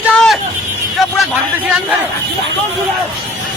त्यो पुरा घरदेखि जान्छ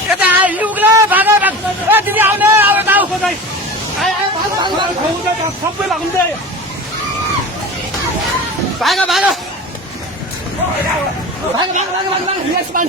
यता लुग्ला भाग दिदी आउने अब सबै भाग्दै भाग भाग यस मान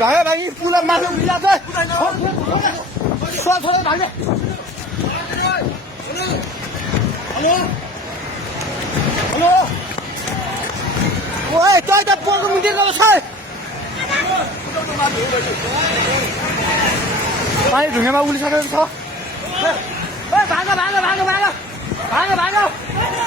भाग भागी पुला माथि मिलाछ छोरा भाग्ने हेलो हेलो ओए तै त पोको मिटिङ गर्छ पानी ढुङ्गामा उलिसकेको छ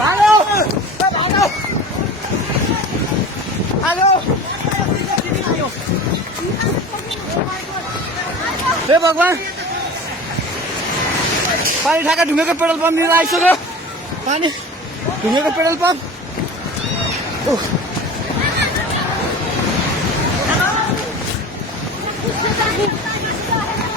भाग हेलो हे भगवान पानी ठाका ढुङ्गेको पेट्रोल पम्प लिएर आइसक्यो पानी ढुङ्गेको पेट्रोल पम्प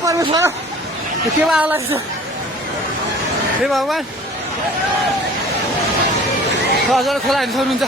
परमेश्वर के आउला हे भगवान हजुर खोला हेर्नु सक्नुहुन्छ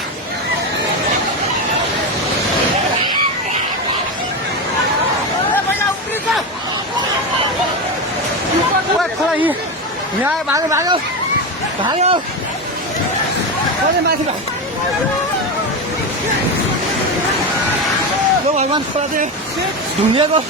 खोला यहाँ भाग्यो माथि भगवान खोला चाहिँ ढुङ्गिएको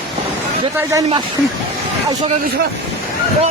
बेटाइ जाने माथि आइसकेको छ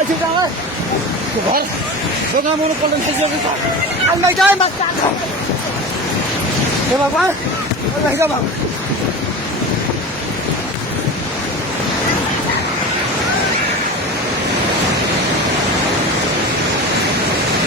एकछिन घर दोकान बनाउनु पर्ने थालिसकेको छ हे भगवान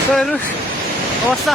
हेर्नुहोस् अवस्था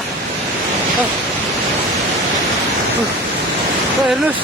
हेर्नुहोस्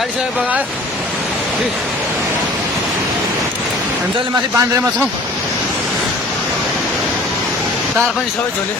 गाडिसकेको बगायो हामी जहिले माथि बान्द्रेमा छौँ तार पनि सबै झोल्यो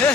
ए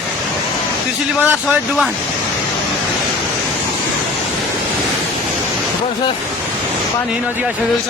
त्रिशुली बजार सबै डुबान पानी नजिक आइसकेको छ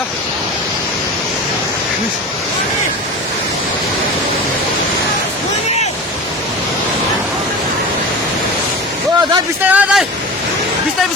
ओ दाइ बिस्तारै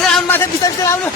आउनु माथि बिस्तारै आउनु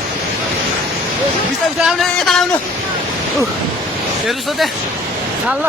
यता आउनु हेर्नुहोस् त त्यहाँ चाल ल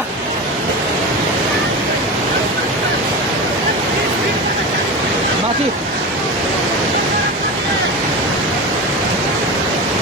माथि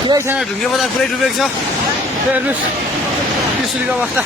पुरै छैन ढुङ्गे बजार पुरै डुबेको छ हेर्नुहोस् त्रिशुलीको अवस्था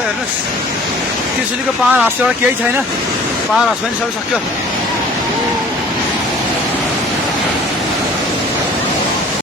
हेर्नुहोस् त्रिशुलीको पावर हाउसबाट केही छैन पावर हाउस पनि सबै सक्यो